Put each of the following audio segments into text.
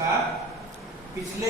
नमस्कार। पिछले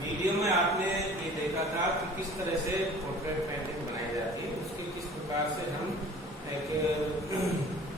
वीडियो में आपने ये देखा था कि किस तरह से पोर्ट्रेट पेंटिंग बनाई जाती है, उसकी किस प्रकार से हम एक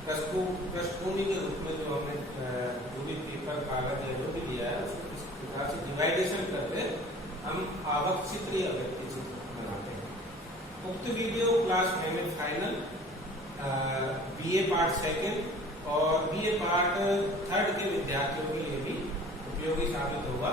पृष्ठभूमि के रूप में जो हमने जो भी पेपर कागज है जो भी दिया है उसको किस प्रकार से डिवाइडेशन करके हम आवक चित्र या व्यक्ति चित्र बनाते हैं। उक्त वीडियो क्लास 5 में फाइनल बीए पार्ट सेकेंड और बीए पार्ट थर्ड के विद्यार्थियों के लिए भी उपयोगी साबित होगा।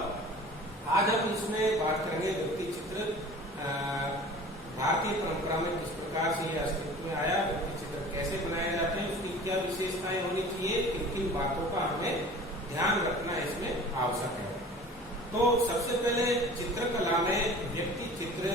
आज हम इसमें बात करेंगे व्यक्ति चित्र भारतीय परंपरा में किस प्रकार से यह अस्तित्व में आया, व्यक्ति चित्र कैसे बनाए जाते हैं, उसकी क्या विशेषताएं होनी चाहिए, किन बातों का हमें ध्यान रखना इसमें आवश्यक है। तो सबसे पहले चित्रकला में व्यक्ति चित्र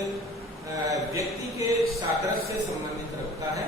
व्यक्ति के सादृश्य से संबंधित रखता है।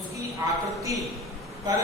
उसकी आकृति पर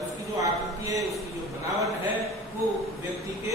उसकी जो आकृति है, उसकी जो बनावट है वो व्यक्ति के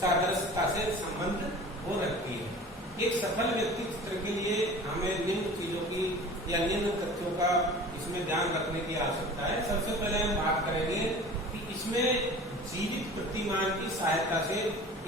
सादृश्यता से संबंध हो रखती है। एक सफल व्यक्ति चित्र के लिए हमें निम्न चीजों की या निम्न तथ्यों का इसमें ध्यान रखने की आवश्यकता है। सबसे पहले हम बात करेंगे कि इसमें जीवित प्रतिमान की सहायता से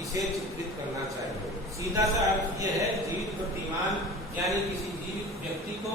इसे चित्रित करना चाहिए। सीधा सा अर्थ यह है, जीवित प्रतिमान यानी किसी जीवित व्यक्ति को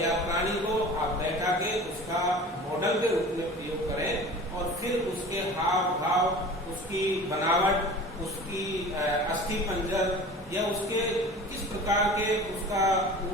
या प्राणी को आप बैठा के उसका मॉडल के रूप में प्रयोग करें और फिर उसके हाव भाव, उसकी बनावट, उसकी अस्थि पंजर या उसके किस प्रकार के उसका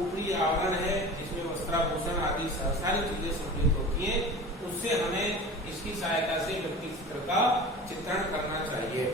ऊपरी आवरण है जिसमें वस्त्राभूषण आदि सारी चीजें सम्मिलित होती हैं, उससे हमें इसकी सहायता से व्यक्ति चित्र का चित्रण करना चाहिए।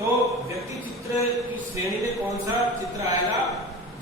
तो व्यक्ति चित्र की श्रेणी में कौन सा चित्र आएगा?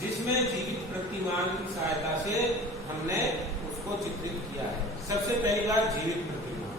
जिसमें जीवित प्रतिमान की सहायता से हमने उसको चित्रित किया है। सबसे पहली बात जीवित प्रतिमान।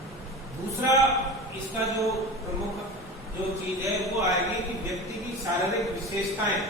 दूसरा इसका जो प्रमुख जो चीज है वो आएगी कि व्यक्ति की शारीरिक विशेषताएं,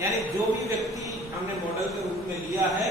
यानी जो भी व्यक्ति हमने मॉडल के रूप में लिया है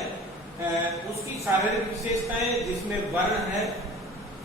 उसकी शारीरिक विशेषताएं, जिसमें वर्ण है,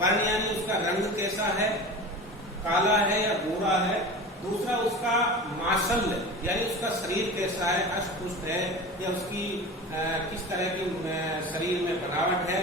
वर्ण यानी उसका रंग कैसा है, काला है या गोरा है। दूसरा उसका मांसल्य यानी उसका शरीर कैसा है, अष्टपुष्ट है या उसकी किस तरह की शरीर में बनावट है,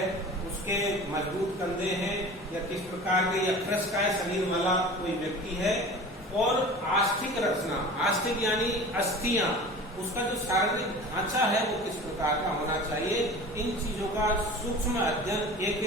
उसके मजबूत कंधे हैं या किस प्रकार के या कृशकाय शरीर वाला कोई व्यक्ति है। और आस्थिक रचना, आस्थिक यानी अस्थियां, उसका जो शारीरिक ढांचा है वो किस प्रकार का होना चाहिए। इन चीजों का सूक्ष्म अध्ययन एक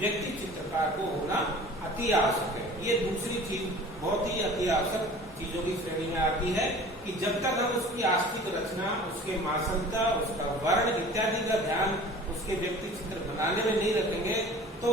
व्यक्ति चित्रकार को होना अति आवश्यक है। ये दूसरी चीज बहुत ही अति आवश्यक चीजों की श्रेणी में आती है कि जब तक हम उसकी आस्तिक रचना, उसके मांसलता, उसका वर्ण इत्यादि का ध्यान उसके व्यक्ति चित्र बनाने में नहीं रखेंगे तो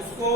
उसको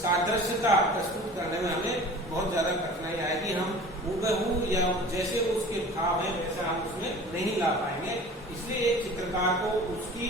सादृश्यता प्रस्तुत करने में हमें बहुत ज्यादा कठिनाई आएगी। हम हूबहू या जैसे उसके भाव है वैसा हम उसमें नहीं ला पाएंगे। इसलिए एक चित्रकार को उसकी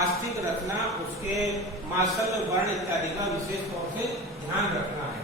आस्तिक रचना, उसके मांसल, वर्ण इत्यादि का विशेष तौर से ध्यान रखना है।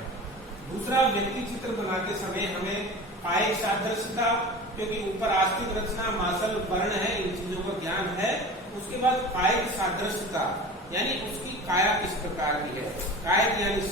दूसरा, व्यक्ति चित्र बनाते समय हमें कायिक सादृश्यता, क्योंकि ऊपर आस्तिक रचना, मांसल, वर्ण है, इन चीजों का ज्ञान है। उसके बाद कायिक सादृश्यता यानी उसकी काया किस प्रकार की है। कायिक यानी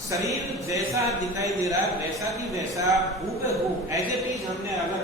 शरीर जैसा दिखाई दे रहा है वैसा की वैसा हूबहू एज इट इज हमने अगर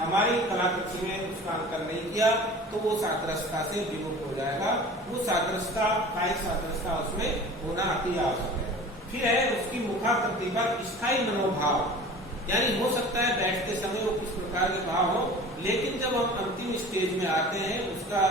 हमारी कलाकृति में उसका अंतर नहीं किया तो वो सादृश्यता से विमुख हो जाएगा। वो सादृश्यता, कायिक सादृश्यता उसमें होना अति आवश्यक है। फिर है उसकी मुखाकृति पर स्थायी मनोभाव, यानी हो सकता है बैठते समय वो किस प्रकार के भाव हो, लेकिन जब हम अंतिम स्टेज में आते हैं, उसका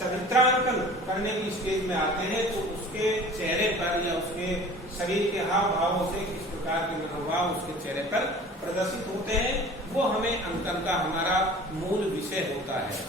चरित्रांकन करने की स्टेज में आते हैं, तो उसके चेहरे पर या उसके शरीर के हाव भावों से किस प्रकार के मनोभाव उसके चेहरे पर प्रदर्शित होते हैं, वो हमें अंकन का हमारा मूल विषय होता है।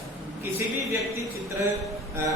किसी भी व्यक्ति चित्र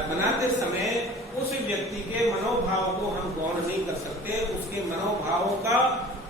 बनाते समय उस व्यक्ति के मनोभाव को हम गौण नहीं कर सकते, उसके मनोभावों का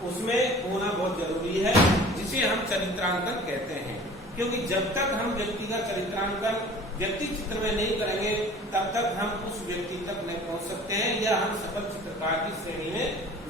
उसमें होना बहुत जरूरी है, जिसे हम चरित्रांकन कहते हैं। क्योंकि जब तक हम व्यक्ति का चरित्रांकन व्यक्ति चित्र में नहीं करेंगे तब तक हम उस व्यक्ति तक नहीं पहुंच सकते हैं या हम सफल चित्रकार की श्रेणी में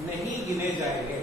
नहीं गिने जाएंगे।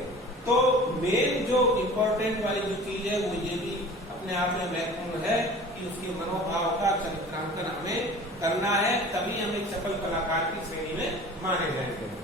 तो मेन जो इम्पोर्टेंट वाली जो चीज है वो ये भी अपने आप में महत्वपूर्ण है कि उसके मनोभाव का चरित्रांकन हमें करना है, तभी हम एक सफल कलाकार की श्रेणी में माने जाएंगे।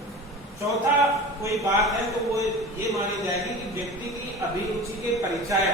चौथा कोई बात है तो वो ये मानी जाएगी कि व्यक्ति की अभिरुचि के परिचय,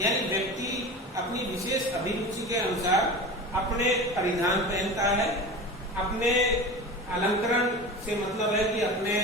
यानी व्यक्ति अपनी विशेष अभिरुचि के अनुसार अपने परिधान पहनता है, अपने अलंकरण से मतलब है कि अपने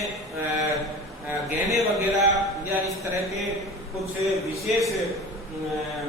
गहने वगैरह या इस तरह के कुछ विशेष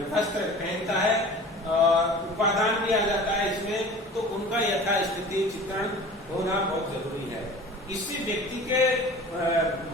वस्त्र पहनता है और उपादान भी आ जाता है इसमें, तो उनका यथास्थिति चित्रण होना बहुत जरूरी है। इससे व्यक्ति के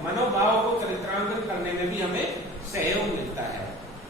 मनोभाव को चरित्रांकन करने में भी हमें सहयोग मिलता है,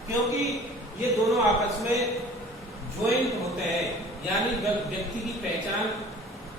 क्योंकि ये दोनों आपस में ज्वाइंट होते हैं, यानी व्यक्ति की पहचान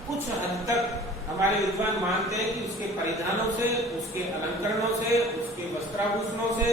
कुछ हद तक हमारे विद्वान मानते हैं कि उसके परिधानों से, उसके अलंकरणों से, उसके वस्त्राभूषणों से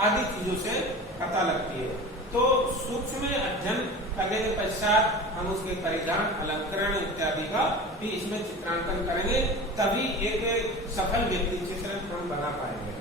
आदि चीजों से पता लगती है। तो सूक्ष्म अध्ययन करने के पश्चात हम उसके परिधान, अलंकरण इत्यादि का भी इसमें चित्रांकन करेंगे, तभी एक सफल व्यक्ति चित्र हम बना पाएंगे।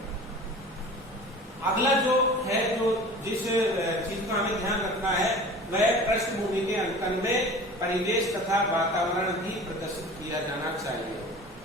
अगला जो है, जो जिस चीज का हमें ध्यान रखना है, वह पृष्ठभूमि के अंकन में परिवेश तथा वातावरण भी प्रदर्शित किया जाना चाहिए।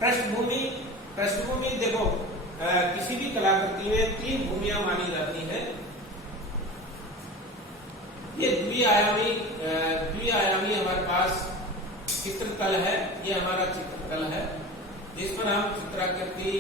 पृष्ठभूमि देखो, किसी भी कलाकृति में 3 भूमियां मानी जाती है। ये द्विआयामी हमारे पास चित्रतल है, ये हमारा चित्रतल है जिस पर हम चित्राकृति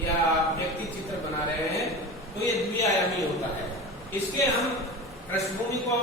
या व्यक्ति चित्र बना रहे हैं, तो ये द्विआयामी होता है। इसके हम पृष्ठभूमि को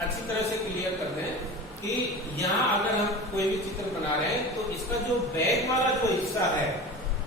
अच्छी तरह से क्लियर कर दें कि यहाँ अगर हम कोई भी चित्र बना रहे हैं तो इसका जो बैक वाला जो हिस्सा है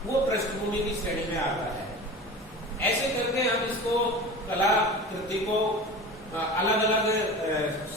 वो पृष्ठभूमि की श्रेणी में आता है। ऐसे करके हम इसको कलाकृति को अलग अलग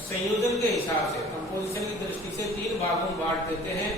संयोजन के हिसाब से, कंपोजिशन की दृष्टि से 3 भागों में बांट देते हैं।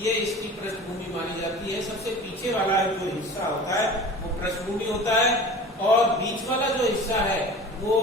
ये इसकी पृष्ठभूमि मानी जाती है। सबसे पीछे वाला जो हिस्सा होता है वो पृष्ठभूमि होता है, और बीच वाला जो हिस्सा है वो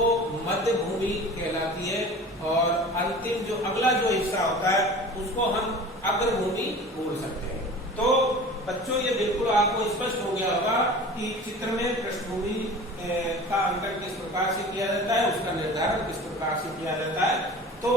मध्य भूमि कहलाती है, और अंतिम जो अगला जो हिस्सा होता है उसको हम अग्रभूमि बोल सकते हैं। तो बच्चों, ये बिल्कुल आपको स्पष्ट हो गया होगा कि चित्र में पृष्ठभूमि का अंकन किस प्रकार से किया जाता है, उसका निर्धारण किस प्रकार से किया जाता है। तो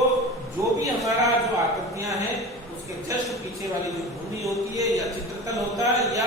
जो भी हमारा जो आकृतियां हैं उसके जस्ट पीछे वाली जो भूमि होती है या चित्रतल होता है, या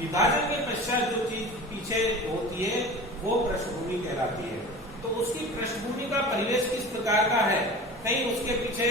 विभाजन के पश्चात जो चीज पीछे होती है वो पृष्ठभूमि कहलाती है। तो उसकी पृष्ठभूमि का परिवेश किस प्रकार का है, कहीं उसके पीछे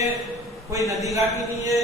कोई नदी घाटी नहीं है,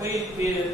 कोई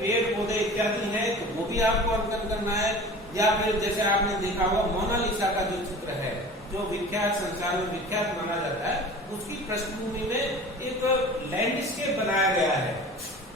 पेड़ पौधे इत्यादि है, तो वो भी आपको अंकन करना है। या फिर जैसे आपने देखा हुआ मोनालिसा का जो चित्र है, जो विख्यात, संसार में विख्यात माना जाता है, उसकी पृष्ठभूमि में एक लैंडस्केप बनाया गया है,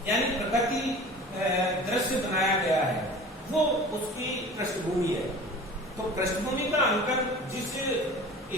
यानी प्रकृति दृश्य बनाया गया है, वो उसकी पृष्ठभूमि है। तो पृष्ठभूमि का अंकन जिस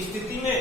स्थिति में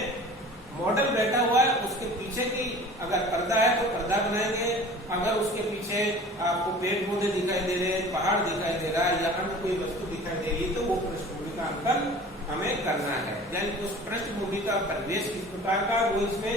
मॉडल बैठा हुआ है उसके पीछे की अगर पर्दा है तो पर्दा बनाएंगे, अगर उसके पीछे आपको पेड़ पौधे दिखाई दे रहे हैं, पहाड़ दिखाई दे रहा है, या अन्य कोई वस्तु दिखाई दे रही है, तो वो पृष्ठभूमि का अंकन हमें करना है। यानी उस पृष्ठभूमि का परिवेश किस प्रकार का, वो इसमें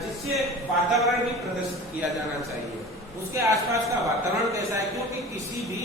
जिससे वातावरण भी प्रदर्शित किया जाना चाहिए, उसके आसपास का वातावरण कैसा है, क्योंकि किसी भी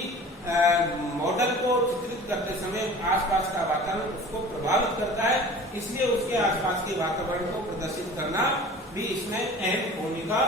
मॉडल को चित्रित करते समय आसपास का वातावरण उसको प्रभावित करता है, इसलिए उसके आसपास के वातावरण को प्रदर्शित करना भी इसमें अहम भूमिका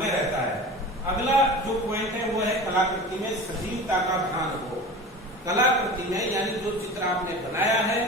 में रहता है। अगला जो पॉइंट है वो है कलाकृति में सजीवता का भान हो। कलाकृति में, यानी जो चित्र आपने बनाया है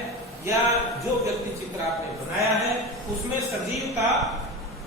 या जो व्यक्ति चित्र आपने बनाया है, उसमें सजीवता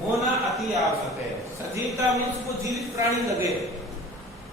होना अति आवश्यक है। सजीवता मीन्स वो जीवित प्राणी लगे,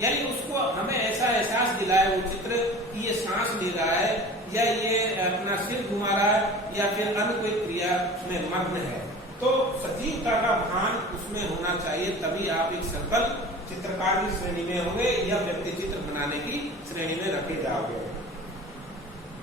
यानी उसको हमें ऐसा एहसास दिलाए वो चित्र कि ये सांस ले रहा है, या ये अपना सिर घुमा रहा है, या फिर अन्य कोई क्रिया उसमें मग्न है। तो सजीवता का भान उसमें होना चाहिए, तभी आप एक सफल चित्रकार की श्रेणी में होंगे या व्यक्ति चित्र बनाने की श्रेणी में रखे जाओगे।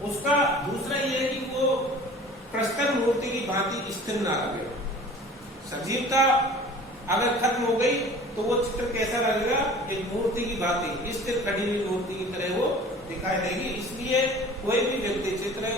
उसका दूसरा ये है कि वो प्रस्तर मूर्ति की भांति स्थिर ना लगे। सजीवता अगर खत्म हो गई तो वो चित्र कैसा लगेगा, एक मूर्ति की भांति स्थिर खड़ी हुई मूर्ति की तरह वो दिखाई देगी। इसलिए कोई भी व्यक्ति चित्र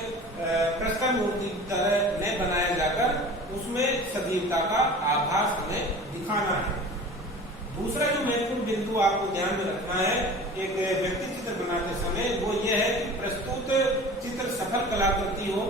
प्रस्तर मूर्ति की तरह न बनाया जाकर उसमें सजीवता का आभास हमें दिखाना है। दूसरा जो महत्वपूर्ण बिंदु आपको ध्यान में रखना है एक व्यक्ति चित्र बनाते समय, वो ये है कि प्रस्तुत चित्र सफल कलाकृति हो।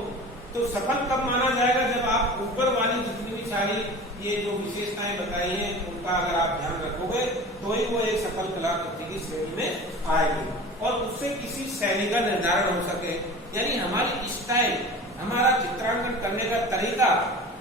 तो सफल कब माना जाएगा, जब आप ऊपर वाली जितनी भी सारी ये जो विशेषताएं बताई हैं उनका अगर आप ध्यान रखोगे तो ही वो एक सफल कलाकृति की श्रेणी में आएगी, और उससे किसी शैली का निर्धारण हो सके। यानी हमारी स्टाइल, हमारा चित्रांकन करने का तरीका,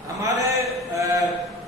हमारे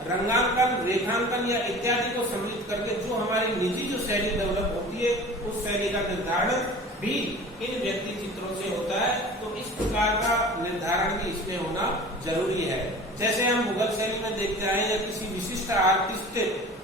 रंगांकन, रेखांकन या इत्यादि को सम्मिलित करके जो हमारी निजी जो शैली डेवलप होती है, उस शैली का निर्धारण भी इन व्यक्ति चित्रों से होता है, तो इस प्रकार का निर्धारण भी इसमें होना जरूरी है। जैसे हम मुगल शैली में देखते आए या किसी विशिष्ट आर्टिस्ट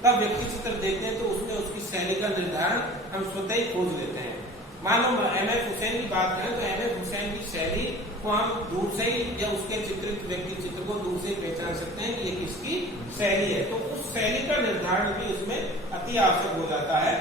का व्यक्ति चित्र देखते हैं तो उसमें उसकी शैली का निर्धारण हम स्वतः ही खोज लेते हैं। मानो एम.एफ. हुसैन की बात करें तो एम.एफ. हुसैन की शैली को हम दूर से ही या उसके चित्रित व्यक्ति चित्र को दूर से ही पहचान सकते हैं कि ये किसकी शैली है। तो उस शैली का निर्धारण भी उसमें अति आवश्यक हो जाता है।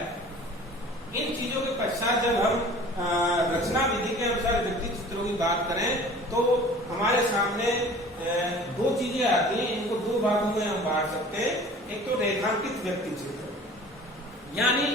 इन चीजों के पश्चात जब हम रचना विधि के अनुसार व्यक्ति चित्रों की बात करें तो हमारे सामने दो चीजें आती हैं। इनको दो भागों में हम बांट सकते हैं। एक तो रेखांकित व्यक्ति चित्र यानी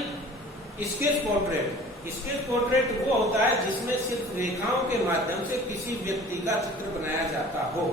स्केच पोर्ट्रेट। स्केच पोर्ट्रेट वो होता है जिसमें सिर्फ रेखाओं के माध्यम से किसी व्यक्ति का चित्र बनाया जाता हो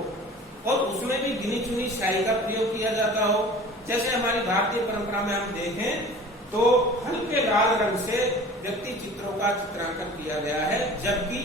और उसमें भी गिनी चुनी स्याही का प्रयोग किया जाता हो। जैसे हमारी भारतीय परंपरा में हम देखें तो हल्के लाल रंग से व्यक्ति चित्रों का चित्रांकन किया गया है, जबकि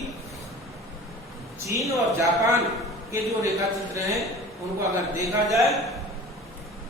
चीन और जापान के जो रेखा चित्र हैं उनको अगर देखा जाए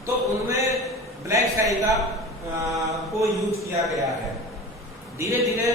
तो उनमें ब्लैक स्याही का को यूज किया गया है। धीरे धीरे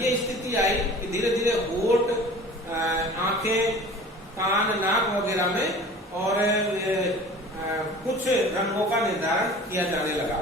ये स्थिति आई कि धीरे धीरे होठ, आंखें, कान, नाक वगैरह में और कुछ रंगों का निर्धारण किया जाने लगा।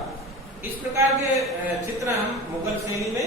इस प्रकार के चित्र हम मुगल शैली में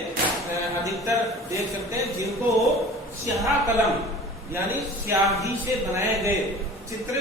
अधिकतर देख सकते हैं, जिनको स्याह कलम यानी स्याही से बनाए गए चित्र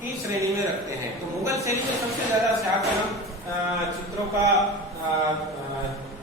की श्रेणी में रखते हैं। तो मुगल शैली में सबसे ज्यादा स्याह कलम चित्रों का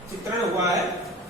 चित्रण हुआ है।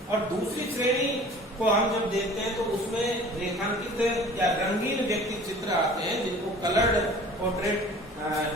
और दूसरी श्रेणी को हम जब देखते हैं तो उसमें रेखांकित या रंगीन व्यक्ति चित्र आते हैं, जिनको कलर्ड पोर्ट्रेट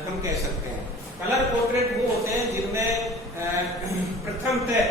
हम कह सकते हैं। कलर पोर्ट्रेट वो होते हैं जिनमें प्रथमतः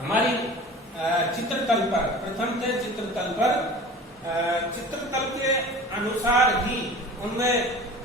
हमारी चित्रतल के अनुसार ही उनमें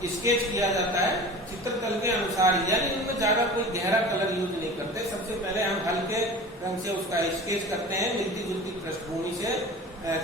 स्केच किया जाता है। चित्रतल के अनुसार यानी उनमें ज्यादा कोई गहरा कलर यूज नहीं करते। सबसे पहले हम हल्के रंग से उसका स्केच करते हैं मिलती जुलती पृष्ठभूमि से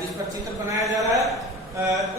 जिस पर चित्र बनाया जा रहा है।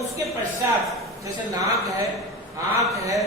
उसके पश्चात जैसे नाक है, आंख है,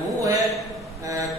मुंह है,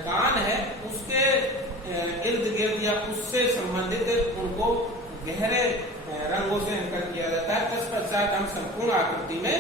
कान है, उसके इर्द गिर्द या उससे संबंधित उनको गहरे रंगों से अंकन किया जाता है। तत्पश्चात हम संपूर्ण आकृति में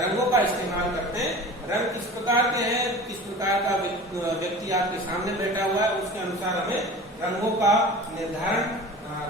रंगों का इस्तेमाल करते हैं। रंग किस प्रकार के हैं, किस प्रकार का व्यक्ति आपके सामने बैठा हुआ है, उसके अनुसार हमें रंगों का निर्धारण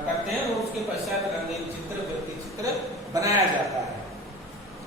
करते हैं और उसके पश्चात रंगीन चित्र, व्यक्ति चित्र बनाया जाता है।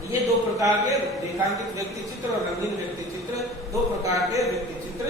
ये दो प्रकार के रेखांकित व्यक्ति चित्र और रंगीन व्यक्ति चित्र, दो प्रकार के व्यक्ति चित्र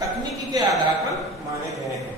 तकनीकी के आधार पर माने गए हैं।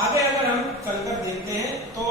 आगे अगर हम चलकर देखते हैं तो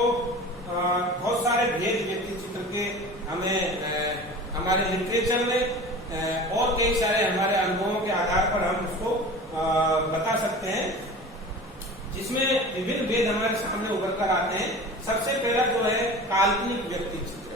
बहुत सारे भेद व्यक्ति चित्र के हमें हमारे लिटरेचर में और कई सारे हमारे अनुभवों के आधार पर हम उसको बता सकते हैं, जिसमें विभिन्न भेद हमारे सामने उभर कर आते हैं। सबसे पहला जो है काल्पनिक व्यक्ति चित्र।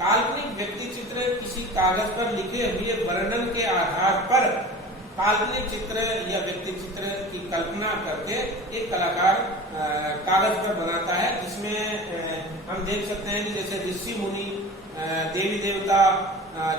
काल्पनिक व्यक्ति चित्र किसी कागज पर लिखे हुए वर्णन के आधार पर काल्पनिक चित्र या व्यक्ति चित्र की कल्पना करके एक कलाकार कागज पर बनाता है, जिसमें हम देख सकते हैं कि जैसे ऋषि मुनि, देवी देवता,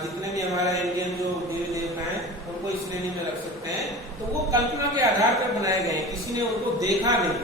जितने भी हमारे इंडियन जो देवी देवता हैं उनको इस श्रेणी में रख सकते हैं। तो वो कल्पना के आधार पर बनाए गए हैं, किसी ने उनको देखा नहीं,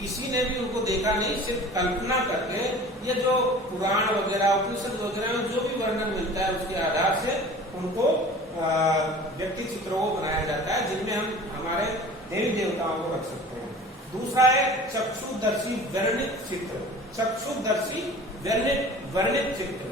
किसी ने भी उनको देखा नहीं, सिर्फ कल्पना करके ये जो पुराण वगैरह, उपनिषद वगैरह में जो भी वर्णन मिलता है उसके आधार से उनको व्यक्ति चित्रों को बनाया जाता है, जिनमें हम हमारे देवी देवताओं को रख सकते हैं। दूसरा है चक्षुदर्शी वर्णित चित्र। चक्षुदर्शी वर्णित चित्र,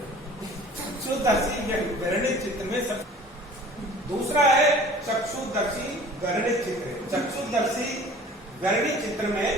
चक्षुदर्शी वर्णित चित्र में सब। दूसरा है चक्षुदर्शी वर्णित चित्र। चक्षुदर्शी वर्णित चित्र में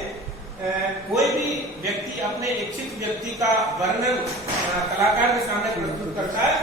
कोई भी व्यक्ति अपने इच्छित व्यक्ति का वर्णन कलाकार के सामने प्रस्तुत करता है।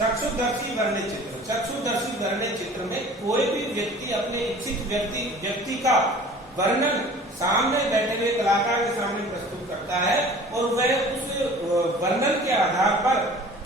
चक्षुदर्शी वर्णित चित्र। चक्षुदर्शी वर्णित चित्र में कोई भी व्यक्ति अपने इच्छित व्यक्ति का वर्णन सामने बैठे हुए कलाकार के सामने प्रस्तुत करता है और वह उस वर्णन के आधार पर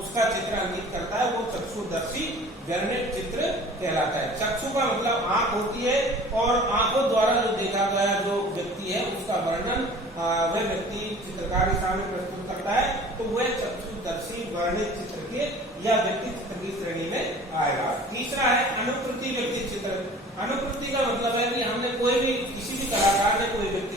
उसका चित्र अंकित करता है। वो चक्षुदर्शी वर्णित चित्र कहलाता है। चक्षु का मतलब आंख होती है और आंखों द्वारा जो देखा गया जो व्यक्ति है उसका वर्णन वह व्यक्ति चित्रकार के सामने प्रस्तुत करता है, तो वह चक्षुदर्शी वर्णित चित्र के या व्यक्ति चित्र की श्रेणी में आएगा। तीसरा है अनुकृति व्यक्ति चित्र। अनुकृति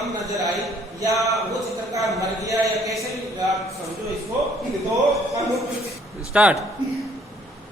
कम नजर आई या वो चित्रकार मर गया या कैसे भी आप समझो इसको, तो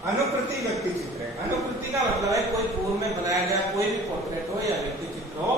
अनुकृति व्यक्ति चित्र है। अनुकृति का मतलब है कोई पूर्व में बनाया गया कोई भी पोर्ट्रेट हो या व्यक्ति चित्र हो,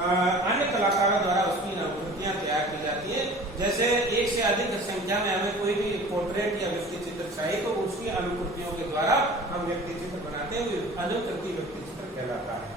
अन्य कलाकारों द्वारा उसकी अनुकृतियां तैयार की जाती है। जैसे एक से अधिक संख्या में हमें कोई भी पोर्ट्रेट या व्यक्ति चित्र चाहिए तो उसकी अनुकृतियों के द्वारा हम व्यक्ति चित्र बनाते हैं, अनुकृति व्यक्ति चित्र कहलाता है।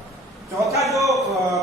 चौथा जो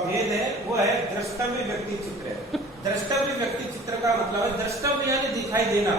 भेद है वो है द्रष्टव्य व्यक्ति चित्र। द्रष्टव्य व्यक्ति चित्र का मतलब है द्रष्टव्य यानी दिखाई देना,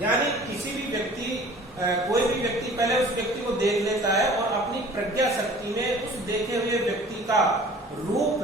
यानी किसी भी व्यक्ति कोई भी व्यक्ति पहले उस व्यक्ति को देख लेता है और अपनी प्रज्ञा शक्ति में उस देखे हुए व्यक्ति का रूप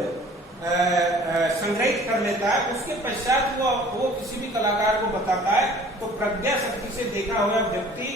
संग्रहित कर लेता है। उसके पश्चात वो किसी भी कलाकार को बताता है, तो प्रज्ञा शक्ति से देखा हुआ व्यक्ति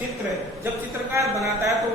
चित्र जब चित्रकार बनाता है तो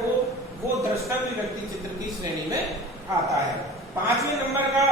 वो द्रष्टव्य व्यक्ति चित्र की श्रेणी में आता है। 5वें नंबर का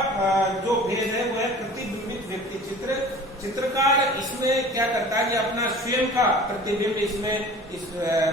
जो भेद है वो है प्रतिबिंबित व्यक्ति चित्र। चित्रकार इसमें क्या करता है कि अपना स्वयं का प्रतिबिंब इसमें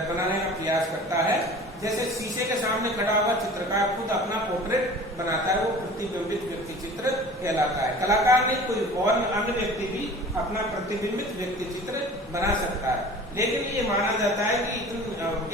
बनाने का प्रयास करता है। जैसे शीशे के सामने खड़ा हुआ चित्रकार खुद अपना पोर्ट्रेट बनाता है, वो प्रतिबिंबित व्यक्ति चित्र कहलाता है। कलाकार नहीं, कोई और अन्य व्यक्ति भी अपना प्रतिबिंबित व्यक्ति चित्र बना सकता है, लेकिन ये माना जाता है कि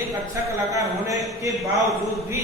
एक अच्छा कलाकार होने के बावजूद भी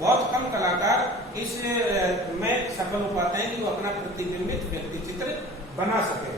बहुत कम कलाकार इस में सफल हो पाते हैं कि वो अपना प्रतिबिंबित व्यक्ति चित्र बना सके।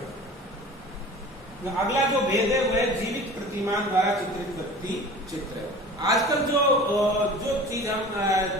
अगला जो भेद है वह जीवित प्रतिमान द्वारा चित्रित व्यक्ति चित्र। आजकल जो चीज हम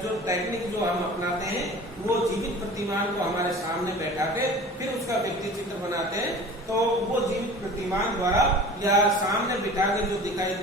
जो टेक्निक जो हम अपनाते हैं वो जीवित प्रतिमान को हमारे सामने बैठा के फिर उसका व्यक्ति चित्र बनाते हैं। तो वो जीवित प्रतिमान द्वारा या सामने बिठा के जो दिखाई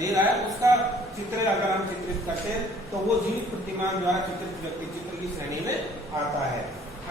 दे रहा है उसका चित्र अगर हम चित्रित करते हैं तो वो जीवित प्रतिमान द्वारा चित्रित व्यक्ति चित्र की श्रेणी में आता है।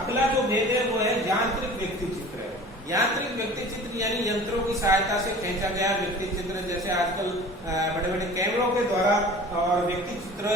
अगला जो भेद है वो है यांत्रिक व्यक्ति चित्र। यांत्रिक व्यक्ति चित्र यानी यंत्रों की सहायता से खींचा गया व्यक्ति चित्र, जैसे आजकल बड़े बड़े कैमरों के द्वारा और व्यक्ति चित्र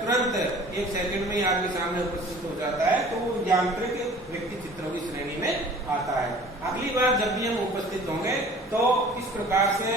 तुरंत 1 सेकंड में आपके सामने उपस्थित हो जाता है, तो वो यांत्रिक व्यक्ति चित्रों की श्रेणी में आता है। अगली बार जब भी हम उपस्थित होंगे तो किस प्रकार से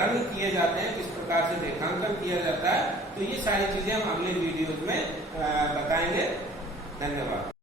रंग किए जाते हैं, किस प्रकार से रेखांकन किया जाता है, तो ये सारी चीजें हम अगले वीडियोज में बताएंगे। धन्यवाद।